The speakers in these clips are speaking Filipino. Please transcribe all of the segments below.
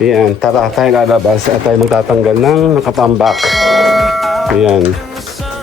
Ayan, tara tayo lalabas at tayo magtatanggal ng nakatambak. Ayan,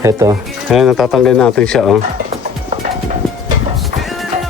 eto. Ayan, natatanggal natin siya, oh.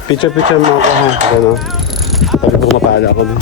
Picture mo ako, ha. Ayan, oh. Sabi ko mapala ako din.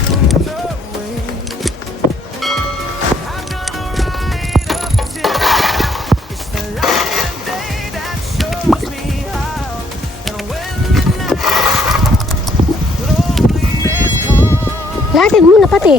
Latin mo na pati.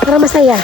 Para masaya.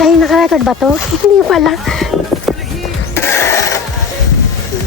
Ay, naka-record ba to? Hindi pala.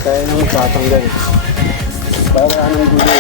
Tayo nang magtatanggal. Para anong gulo.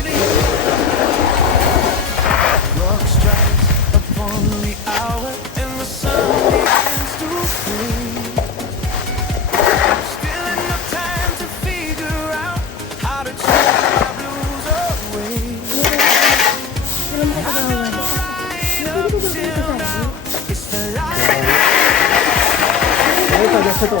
Ito.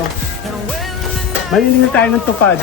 Malilingin tayo ng tupad.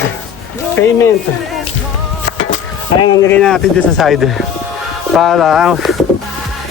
Payment. Ayan, nilagay natin dito sa side. Para,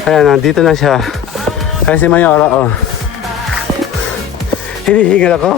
ayan, nandito na siya. Kasi Mayora, oh. Hinihingal ako.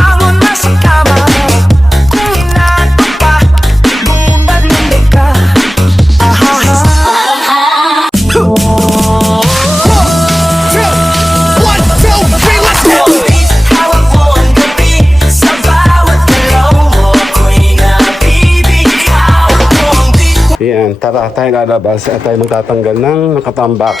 Ayan, tara tayo lalabas at tayo magtatanggal ng nakatambak.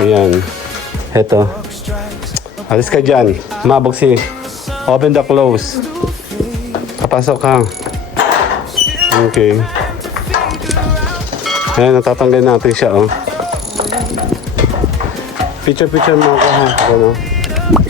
Ayan, eto. Alis ka dyan, mabog si. Open the close. Kapasok ka. Okay. Ayan, natatanggal natin siya, oh. Picture mo ako, ha. Ano?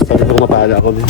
Sabi ko mapala ako din.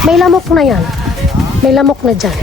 May lamok na yan. May lamok na dyan.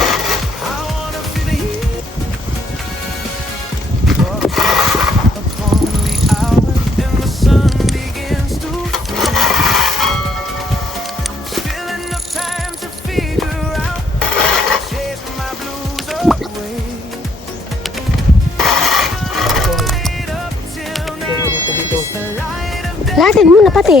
Latin mo na pati.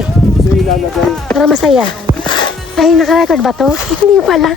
Para masaya. Ay, naka-record ba to? Hindi pala.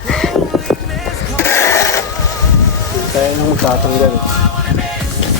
Tayo nang magtatanggal.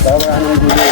Para anong gulo.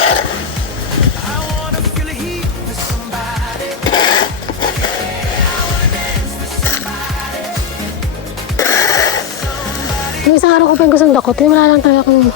Yung isang araw ko pa yung gustong dakotin, wala lang talaga akong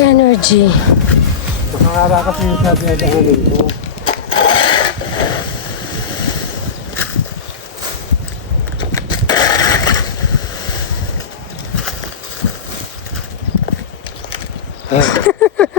energy. Nakakara kasi yung sabi na daanin ko.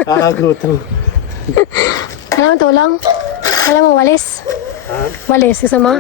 Kakagutom. Alam mo tulong? Alam mo walis? Ha? Walis, gusto mo?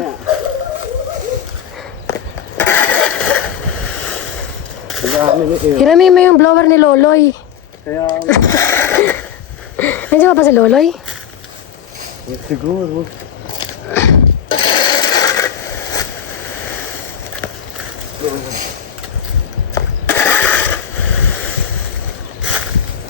Hirami mo yung blower ni Loloy. Kaya... Nandiyan pa si Loloy? Siguro.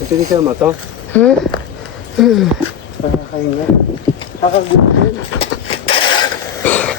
Pwede ka naman ito? Kakahinga. Kakagutom.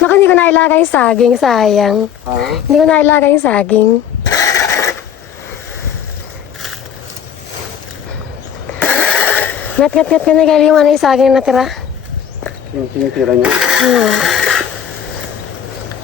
Baka hindi ko nailagay yung saging, sayang. Ha? Hindi ko nailagay yung saging. Ngat-ngat-ngat ka na kayo yung ano yung saging natira. Yung tinitira niya.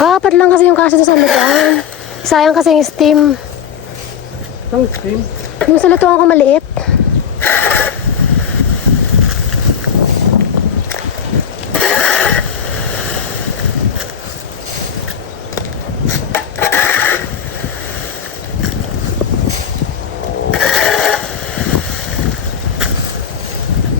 Apat lang kasi yung kasya sa lutuan. Sayang kasi yung steam. Isang steam. Yung sa lutuan ko maliit.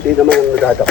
Hindi naman ang nadadak.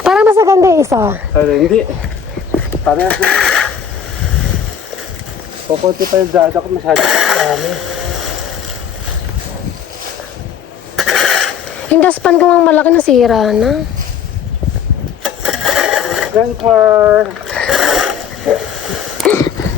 Parang mas maganda yung isa. Hindi. Parehas na. Kukunti pa yung dadak masyado marami. Yung daspan ko ang malaki nasira na. Ganker!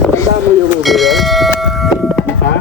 Ang dami yung ulo. Ha?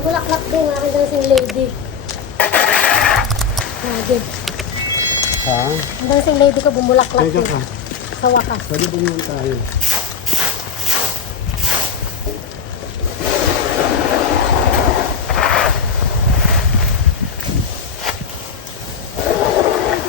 Bulaklak din, aking dancing lady. Lagi. Ha? Ang dancing lady ko bumulaklak Pwede din. ka. Sa wakas. Pwede bumili tayo.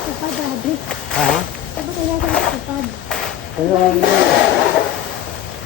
Tupad, Daddy. Ha? Sabi kaya sa tupad. Kaya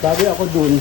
sabi ako dun.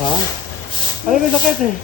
Ha? Ay, may sakit eh.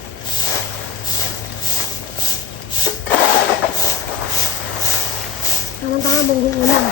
Tama-tama mong ulam.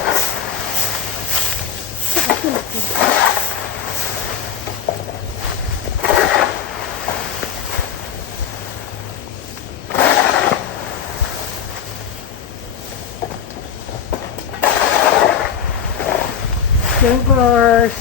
Campers!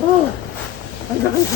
Oh, Ay, sakit.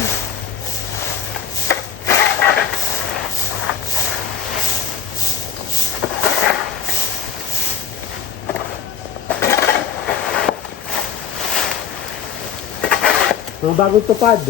Mga bagong tupad.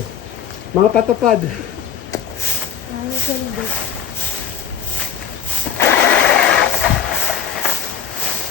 Mga patupad. ayos yan din.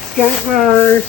Skankers!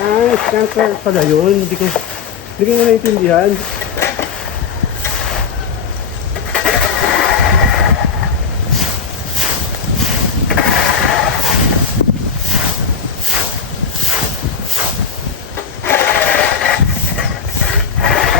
Ah, skanker pala yun. Hindi ko naintindihan.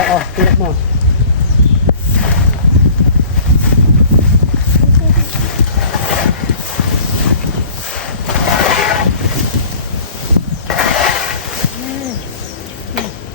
Oo, tinak mo.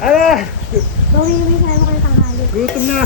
Ah! Bawin naman sa mo kayo tanghali. Gutom na!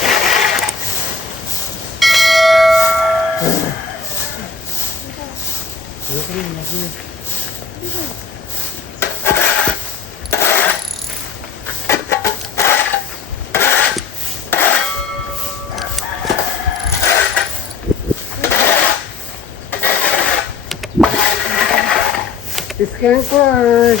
Skankers!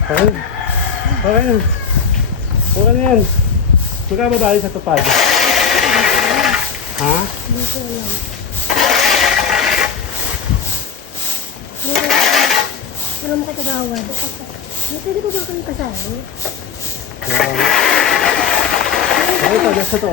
Okay. Okay na. Okay na yan. Magkababali sa tupad. Ha? Hindi ko alam. Alam ka kagawad. Pwede ko ba kami kasali? Okay, tagas na to.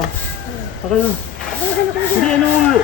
Okay na. Hindi, ano nga.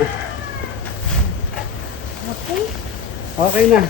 Okay. Okay na.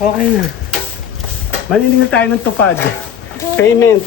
Okay na. Maniningil tayo ng tupad. Payment.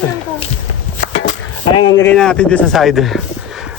Ayan, nilagay na natin dito sa side.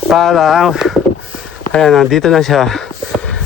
Para, ayan, nandito na siya.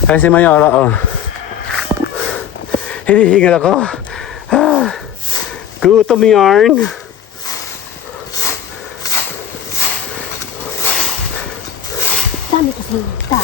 Ayan si Mayora, oh. Hinihingal ako. Ah, gutom yarn. Dami kasi tao.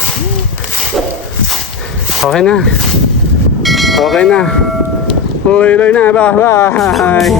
Okay na. Okay na. Uy, na. Bye-bye.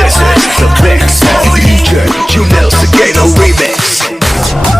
This is the mix of DJ Junel Sagado remix.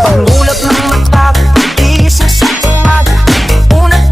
Pangulap ng mata, gising sa umaga. Unat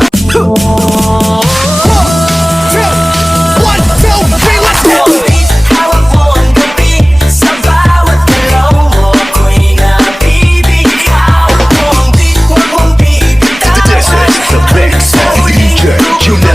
hawak mo ang gabi. Sa bawat galaw mo, ako'y nabibig. Hawak mo ang beat, huwag mong bibitaw. This is the mix of DJ Junel